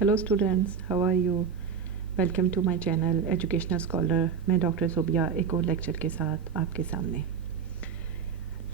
Hello students, how are you? Welcome to my channel educational scholar. मैं doctor Sobia एक और lecture के साथ आपके सामने।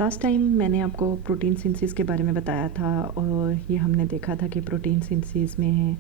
लास्ट टाइम मैंने आपको प्रोटीन सिंथेसिस के बारे में बताया था और ये हमने देखा था कि प्रोटीन सिंथेसिस में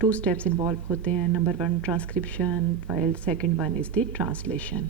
2 स्टेप्स इन्वॉल्व होते हैं। Number 1 transcription, while second one is the translation.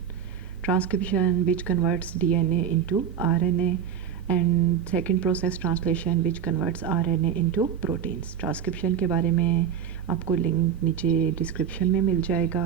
Transcription which converts DNA into RNA and second process translation which converts RNA into proteins. Transcription के बारे में आपको लिंक नीचे डिस्क्रिप्शन में मिल जाएगा।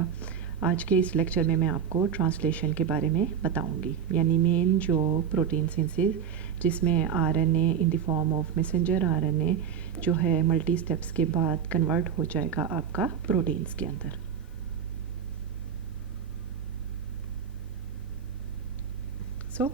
आज के इस लेक्चर में मैं आपको ट्रांसलेशन के बारे में बताऊंगी, यानी मेन जो प्रोटीन सिंथेसिस जिसमें RNA in the form of messenger RNA जो है मल्टी स्टेप्स के बाद कन्वर्ट हो जाएगा आपका प्रोटीन्स के अंदर। So,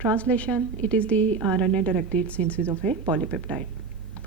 translation, it is the RNA directed synthesis of a polypeptide.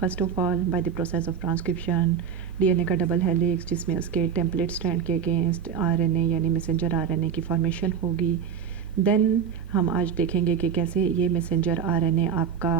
First of all, by the process of transcription, DNA का डबल हेलिक्स जिसमें उसके टेम्पलेट स्ट्रैंड के अगेंस्ट RNA यानी मैसेंजर RNA की फॉर्मेशन होगी। देन हम आज देखेंगे कि कैसे ये मैसेंजर RNA आपका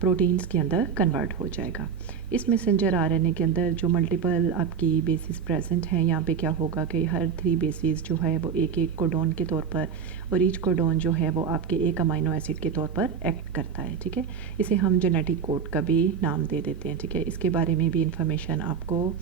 प्रोटीन्स के अंदर कन्वर्ट हो जाएगा। इस मैसेंजर RNA के अंदर जो मल्टीपल आपकी बेसिस प्रेजेंट हैं, यहाँ पे क्या होगा कि हर 3 बेसिस जो है वो एक एक कोडोन के तौर पर, और ईच कोडोन जो है वो आपके एक अमाइनो एसिड के तौर पर एक्ट करता है। ठीक है, इसे हम जेनेटिक कोड का भी नाम दे देते हैं। ठीक है, इसके बारे में भी इंफॉर्मेशन आपको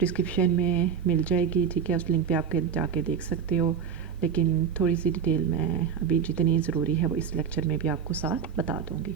डिस्क्रिप्शन में मिल जाएगी। ठीक है, उस लिंक पे आप जाके देख सकते हो, लेकिन थोड़ी सी डिटेल मैं अभी जितनी ज़रूरी है वो इस लेक्चर में भी आपको साथ बता दूँगी।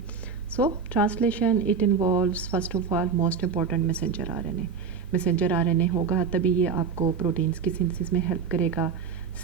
So translation it involves first of all most important messenger RNA. Messenger RNA होगा तभी ये आपको प्रोटीन्स की सिंथेसिस में हेल्प करेगा।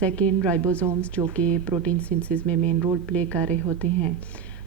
सेकेंड, राइबोसोम्स जो कि प्रोटीन सिंथेसिस में मेन रोल प्ले कर रहे होते हैं।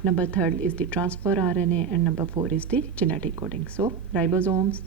Number 3 is the transfer RNA and number 4 is the genetic coding. So ribosomes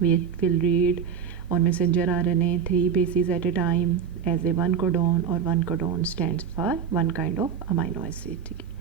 we will read on messenger RNA 3 bases at a time as a one codon, or one codon stands for one kind of amino acid. ठीक है,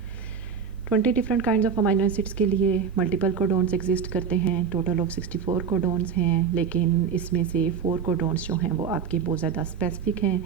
20 different kinds of amino acids के लिए multiple codons exist करते हैं। Total of 64 codons हैं, लेकिन इसमें से 4 कोडोन्स जो हैं वो आपके बहुत ज़्यादा स्पेसिफिक हैं।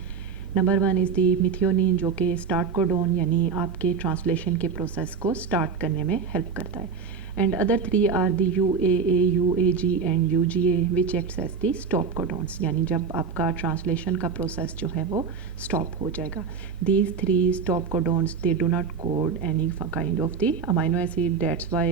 नंबर 1 इज़ दी मिथियोनिन जो कि स्टार्ट कोडोन यानी आपके ट्रांसलेशन के प्रोसेस को स्टार्ट करने में हेल्प करता है। And other 3 are the UAA, UAG and UGA which acts as the stop codons, यानी जब आपका ट्रांसलेशन का प्रोसेस जो है वो स्टॉप हो जाएगा। These 3 stop codons they do not code any kind of the amino acid, that's why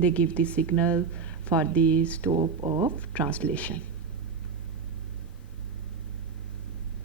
they give the signal for the stop of translation.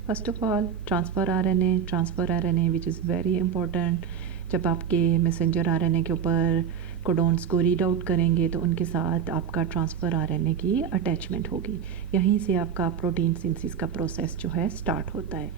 First of all, transfer RNA which is very important। जब आपके messenger RNA के ऊपर codons को read out करेंगे तो उनके साथ आपका ट्रांसफ़र RNA की अटैचमेंट होगी। यहीं से आपका प्रोटीन सिंथेसिस का प्रोसेस जो है स्टार्ट होता है।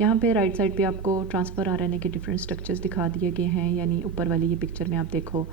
यहाँ पे राइट साइड पे आपको ट्रांसफ़र RNA के डिफरेंट स्ट्रक्चर्स दिखा दिए गए हैं, यानी ऊपर वाली ये पिक्चर में आप देखो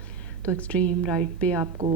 तो एक्सट्रीम राइट पे आपको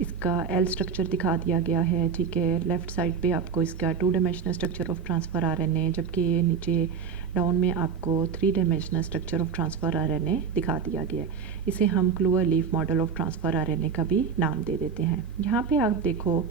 इसका L स्ट्रक्चर दिखा दिया गया है। ठीक है, लेफ़्ट साइड पे आपको इसका 2 dimensional structure of transfer RNA, जबकि नीचे डाउन में आपको 3 dimensional structure of transfer RNA दिखा दिया गया है। इसे हम Kluwer leaf model of transfer RNA का भी नाम दे देते हैं। यहाँ पे आप देखो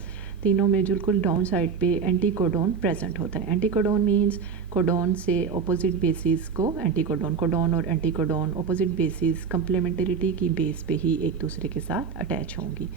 तीनों में बिल्कुल डाउन साइड पे एंटी कोडोन प्रेजेंट होता है। एंटी कोडोन मीन्स कोडोन से ऑपोजिट बेसिस को एंटी कोडोन, कोडोन और एंटी कोडोन ऑपोजिट बेसिस कंप्लीमेंटरिटी की बेस पे ही एक दूसरे के साथ अटैच होंगी,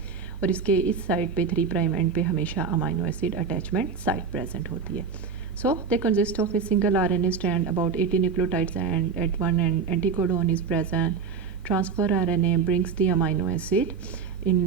और इसके इस साइड पे 3' एंड पे हमेशा amino acid attachment site present होती है। So they consist of a single RNA strand, about 80 nucleotides, and at one end anticodon is present. Transfer RNA brings the amino acid in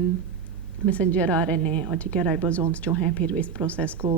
messenger RNA, और ठीक है ribosomes जो हैं फिर इस process को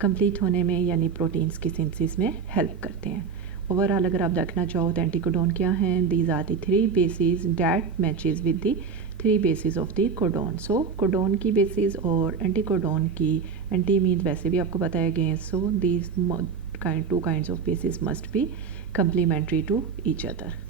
कंप्लीट होने में यानी प्रोटीन्स की सिंथेसिस में हेल्प करते हैं। ओवरऑल अगर आप देखना चाहो तो एंटीकोडोन क्या हैं? These are the 3 bases that matches with the 3 bases of the codon. So codon की बेसिस और एंटीकोडोन की, एंटी मीन वैसे भी आपको बताया गया है। So these 2 kinds of bases must be complementary to each other.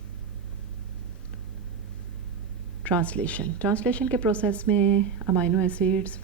Translation के प्रोसेस में अमाइनो एसिड्स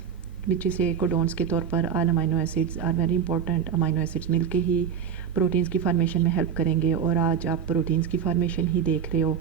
विच इसे कोडोन्स के तौर पर all amino acids are very important. Amino acids मिलके ही प्रोटीन्स की फार्मेशन में हेल्प करेंगे, और आज आप प्रोटीन्स की फार्मेशन ही देख रहे हो।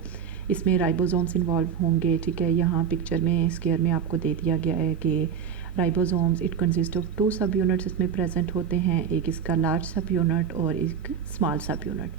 इसमें राइबोसोम्स इन्वॉल्व होंगे। ठीक है, यहाँ पिक्चर में स्क्वायर में आपको दे दिया गया है कि राइबोसोम्स इट कंसिस्ट ऑफ 2 सब यूनिट्स इसमें प्रेजेंट होते हैं, एक इसका लार्ज सब यूनिट और एक स्मॉल सब यूनिट।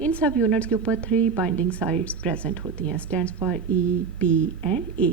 इन सब यूनिट्स के ऊपर 3 बाइंडिंग साइट्स प्रेजेंट होती हैं, stands for E, P and A।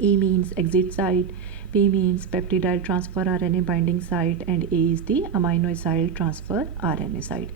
E means exit site, P means peptidyle transfer RNA binding site and A is the amino acid transfer RNA site.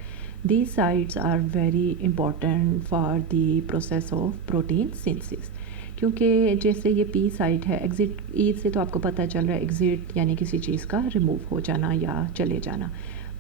These sites are very important for the process of protein synthesis. क्योंकि जैसे ये P site है, exit ई से तो आपको पता चल रहा है एग्ज़िट यानी किसी चीज़ का रिमूव हो जाना या चले जाना.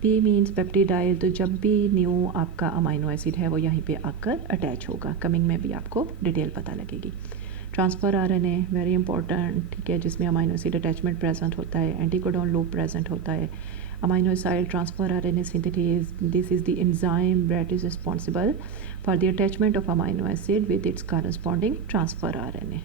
पी मीन्स पेप्टिडाइल, तो जब भी न्यू आपका अमाइनो एसिड है वो यहीं पे आकर अटैच होगा. कमिंग में भी आपको डिटेल पता लगेगी. ट्रांसफ़र आरएनए वेरी इंपॉर्टेंट, ठीक है, जिसमें अमाइनो एसिड अटैचमेंट प्रेजेंट होता है, एंटीकोडॉन लूप प्रेजेंट होता है. Amino acid transfer RNA synthesis, this is the enzyme that is responsible for the attachment of amino acid with its corresponding transfer RNA.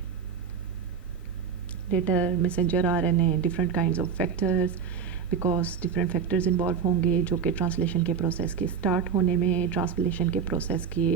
Later messenger RNA, different kinds of factors, because different factors involve होंगे जो कि translation के process के start होने में, translation के process के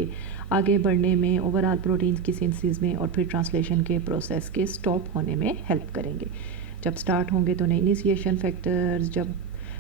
आगे बढ़ने में, ओवरऑल प्रोटीन्स की सिंथेसिस में और फिर ट्रांसलेशन के प्रोसेस के स्टॉप होने में हेल्प करेंगे. जब स्टार्ट होंगे तो उन्हें इनिशिएशन फैक्टर्स, जब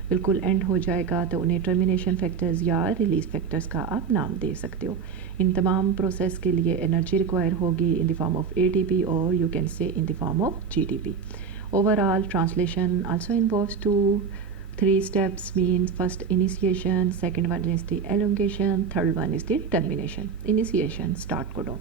बिल्कुल एंड हो जाएगा तो उन्हें टर्मिनेशन फैक्टर्स या रिलीज फैक्टर्स का आप नाम दे सकते हो. इन तमाम प्रोसेस के लिए एनर्जी रिक्वायर होगी in the form of ATP और you can say in the form of GTP. Overall translation also involves 3 steps, means first initiation, second one is the elongation, third one is the termination. Initiation, start codon.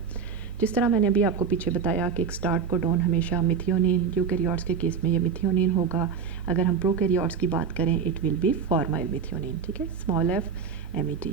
जिस तरह मैंने अभी आपको पीछे बताया कि एक स्टार्ट कोडोन हमेशा मिथियोनिन, यूकैरियोट्स के केस में ये मिथियोनिन होगा. अगर हम प्रोकैरियोट्स की बात करें it will be formyl methionine, ठीक है, स्मॉल एफ MET,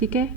ठीक है.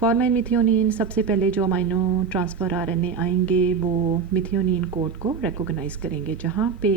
फॉर्माइल मिथियोनिन, सबसे पहले जो अमाइनो ट्रांसफ़र आरएनए आएंगे वो मिथियोनिन कोड को रिकॉग्नाइज करेंगे. जहाँ पे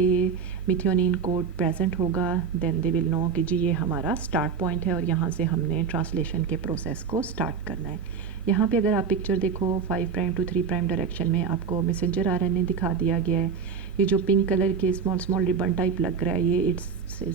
मिथियोनिन कोड प्रेजेंट होगा देन दे विल नो कि जी ये हमारा स्टार्ट पॉइंट है और यहाँ से हमने ट्रांसलेशन के प्रोसेस को स्टार्ट करना है. यहाँ पे अगर आप पिक्चर देखो 5 प्राइम टू 3 प्राइम डायरेक्शन में आपको मैसेंजर आरएनए दिखा दिया गया है. ये जो पिंक कलर के स्मॉल स्मॉल रिबन टाइप लग रहा है ये इट्स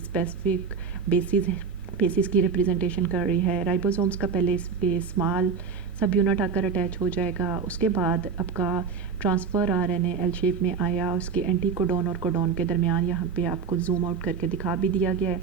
स्पेसिफिक बेसिस की रिप्रेजेंटेशन कर रही है. राइबोसोम्स का पहले इस पे स्मॉल सब यूनिट आकर अटैच हो जाएगा. उसके बाद आपका ट्रांसफ़र आरएनए एल शेप में आया, उसके एंटीकोडॉन और कोडॉन के दरमियान यहाँ पे आपको जूम आउट करके दिखा भी दिया गया है.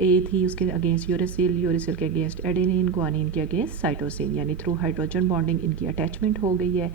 ए थी उसके अगेंस्ट यूरेसिल, यूरेसिल के अगेंस्ट एडेनिन, ग्वानिन के अगेंस्ट साइटोसिन, यानी थ्रू हाइड्रोजन बॉन्डिंग इनकी अटैचमेंट हो गई है.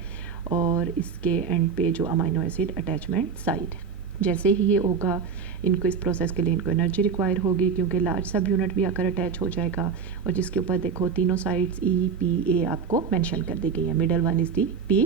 और इसके एंड पे जो अमाइनो एसिड अटैचमेंट साइट, जैसे ही ये होगा इनको इस प्रोसेस के लिए इनको एनर्जी रिक्वायर होगी क्योंकि लार्ज सब यूनिट भी आकर अटैच हो जाएगा. और जिसके ऊपर देखो तीनों साइड्स EPA आपको मेंशन कर दी गई है. Middle one is the P,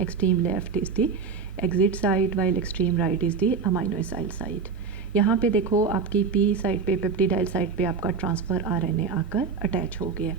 extreme left is the exit side, while extreme right is the amino acid site. यहाँ पे देखो आपकी P साइड पे, पेप्टिडाइल साइड पे आपका ट्रांसफ़र आरएनए आकर अटैच हो गया.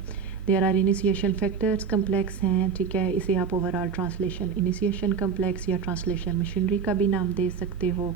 There are initiation factors complex हैं, ठीक है. इसे आप ओवरऑल ट्रांसलेशन इनिशिएशन कम्प्लेक्स या ट्रांसलेशन मशीनरी का भी नाम दे सकते हो,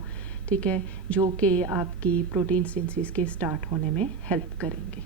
ठीक है, जो कि आपकी प्रोटीन सिंथेसिस के स्टार्ट होने में हेल्प करेंगे.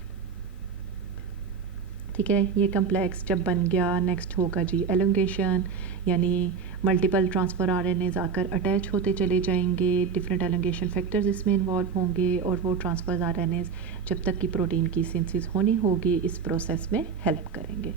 ठीक है, ये कम्प्लेक्स जब बन गया नेक्स्ट होगा जी एलोंगेशन, यानी मल्टीपल ट्रांसफ़र आरएनएज आकर अटैच होते चले जाएंगे. डिफरेंट एलोंगेशन फैक्टर्स इसमें इन्वॉल्व होंगे और वो ट्रांसफ़र आरएनएज जब तक कि प्रोटीन की सिंथेसिस होनी होगी इस प्रोसेस में हेल्प करेंगे.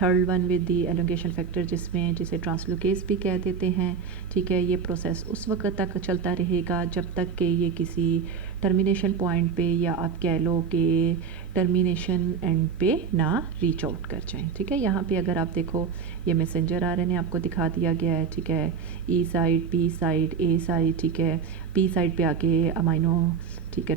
Third one with the elongation factor जिसे ट्रांसलोकेज भी कह देते हैं, ठीक है. ये प्रोसेस उस वक्त तक चलता रहेगा जब तक कि ये किसी टर्मिनेशन पॉइंट पे या आप कह लो कि टर्मिनेशन एंड पे ना रीच आउट कर जाएं, ठीक है. यहाँ पे अगर आप देखो ये मैसेंजर आरएनए आपको दिखा दिया गया है, ठीक है. E side, P side, A side, ठीक है. P साइड पे आके अमाइनो, ठीक है,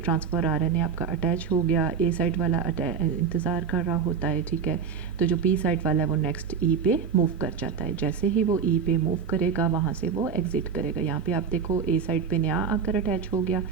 ट्रांसफ़र आरएनए आपका अटैच हो गया. A साइड वाला इंतज़ार कर रहा होता है, ठीक है. तो जो P साइड वाला है वो नेक्स्ट E पे मूव कर जाता है. जैसे ही वो E पे मूव करेगा वहाँ से वो एग्ज़िट करेगा. यहाँ पे आप देखो A साइड पे नया आकर अटैच हो गया.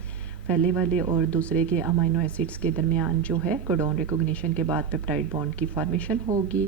पहले वाले और दूसरे के अमाइनो एसिड्स के दरमियान जो है कोडॉन रिकॉग्निशन के बाद पेप्टाइड बॉन्ड की फॉर्मेशन होगी,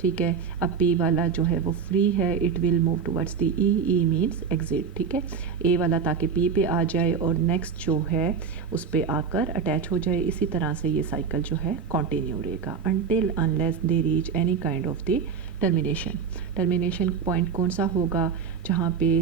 ठीक है. अब P वाला जो है वो फ्री है, it will move towards the E means exit, ठीक है. A वाला ताकि P पे आ जाए और नेक्स्ट जो है उस पे आकर अटैच हो जाए. इसी तरह से ये साइकिल जो है कंटिन्यू रहेगा until unless they reach any kind of the termination. Termination point कौन सा होगा जहाँ पे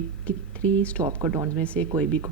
3 स्टॉप कोडॉन में से कोई भी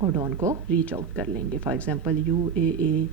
कोडॉन को रीच आउट कर लेंगे. फॉर एग्जांपल UAA,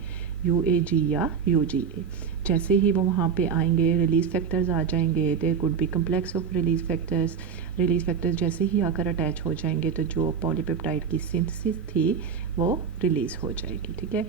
UAG या UGA. जैसे ही वो वहाँ पे आएंगे रिलीज़ फैक्टर्स आ जाएंगे. There could be complex of release factors. Release factors जैसे ही आकर अटैच हो जाएंगे तो जो पॉलीपेप्टाइड की सिंथेसिस थी वो रिलीज़ हो जाएगी, ठीक है.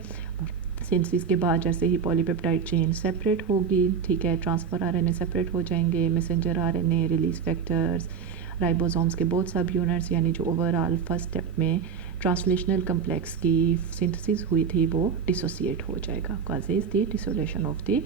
सिंथेसिस के बाद जैसे ही पॉलीपेप्टाइड चेन सेपरेट होगी, ठीक है, ट्रांसफ़र आरएनए सेपरेट हो जाएंगे. Messenger RNA, release factors, ribosomes के बोथ सब यूनिट्स, यानी जो ओवरऑल फर्स्ट स्टेप में ट्रांसलेशनल कम्प्लेक्स की सिंथेसिस हुई थी वो डिसोसिएट हो जाएगा, causes the dissolution of the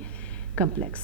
complex.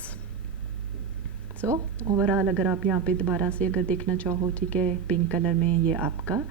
So overall अगर आप यहाँ पे दोबारा से अगर देखना चाहो, ठीक है, पिंक कलर में ये आपका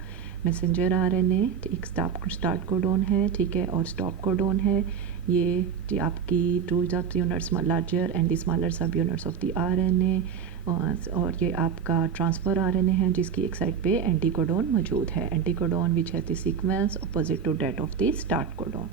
मैसेंजर आरएनए एक स्टार्ट कोडोन है, ठीक है, और स्टॉप कोडोन है। ये आपकी टू सब units larger and the smaller सब यूनिट्स ऑफ द आरएनए, और ये आपका ट्रांसफ़र आरएनए है जिसकी एक साइड पे एंटीकोडोन मौजूद है, एंटीकोडोन विच है the sequence opposite to that of the start codon.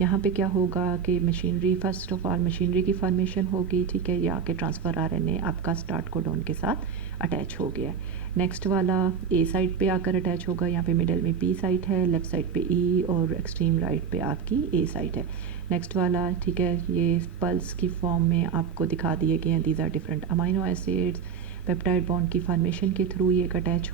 यहाँ पे क्या होगा कि machinery, first of all machinery की फॉर्मेशन होगी, ठीक है, ये आके ट्रांसफ़र आरएनए आपका स्टार्ट कोडोन के साथ अटैच हो गया है। नेक्स्ट वाला ए साइड पे आकर अटैच होगा, यहाँ पे मिडल में पी साइट है, लेफ़्ट साइड पे ई और एक्सट्रीम राइट पे आपकी ए साइट है। नेक्स्ट वाला, ठीक है, ये पल्स की फॉर्म में आपको दिखा दिए गए हैं, these are different amino acids, peptide bond की फॉर्मेशन के थ्रू ये अटैच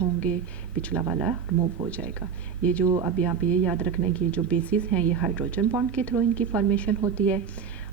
होंगे, पिछला वाला रिमूव हो जाएगा। ये जो अब यहाँ पे ये याद रखना कि जो बेसिस हैं ये हाइड्रोजन बॉन्ड के थ्रू इनकी फॉर्मेशन होती है।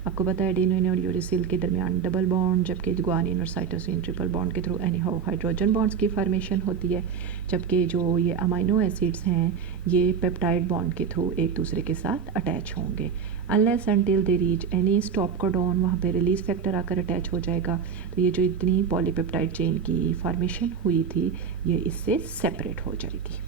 आपको पता है एडेनोसिन और यूरेसिल के दरमियान डबल बॉन्ड, जबकि गुआनिन और साइटोसिन ट्रिपल बॉन्ड के through any how hydrogen bonds की फॉर्मेशन होती है। जबकि जो ये अमाइनो एसिड्स हैं ये पेप्टाइड बॉन्ड के थ्रू एक दूसरे के साथ अटैच होंगे। Unless until they reach any stop codon, वहाँ पे रिलीज फैक्टर आकर अटैच हो जाएगा। तो ये जो इतनी पॉलीपेप्टाइड चेन की फॉर्मेशन हुई थी ये इससे सेपरेट हो जाएगी।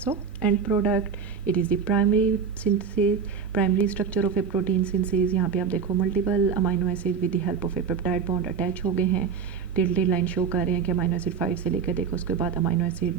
So end product, it is the primary synthesis, primary structure of a protein synthesis। यहाँ पे आप देखो multiple amino acid with the help of A peptide bond attach हो गए हैं। टिल्टेड लाइन शो कर रहे हैं कि अमाइनो एसिड 5 से लेकर देखो उसके बाद अमाइनो एसिड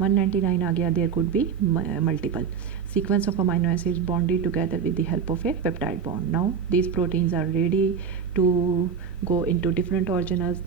199 आ गया, there could be multiple sequence of amino acids bonded together with the help of a peptide bond. Now these proteins are ready to go into different organelles।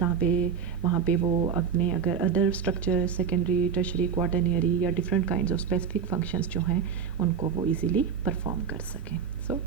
वहाँ पे वो अपने अगर other structure secondary, tertiary, quaternary या different kinds of specific functions जो हैं उनको वो इजीली परफॉर्म कर सकें। सो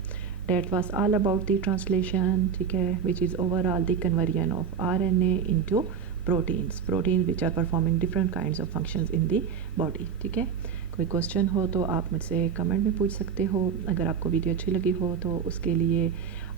that was all about the translation, ठीक है, which is overall the conversion of RNA into proteins which are performing different kinds of functions in the body। ठीक है, कोई क्वेश्चन हो तो आप मुझसे कमेंट में पूछ सकते हो। अगर आपको वीडियो अच्छी लगी हो तो उसके लिए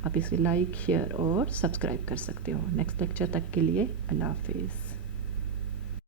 आप इसे लाइक, शेयर और सब्सक्राइब कर सकते हो। नेक्स्ट लेक्चर तक के लिए अल्लाह हाफिज़।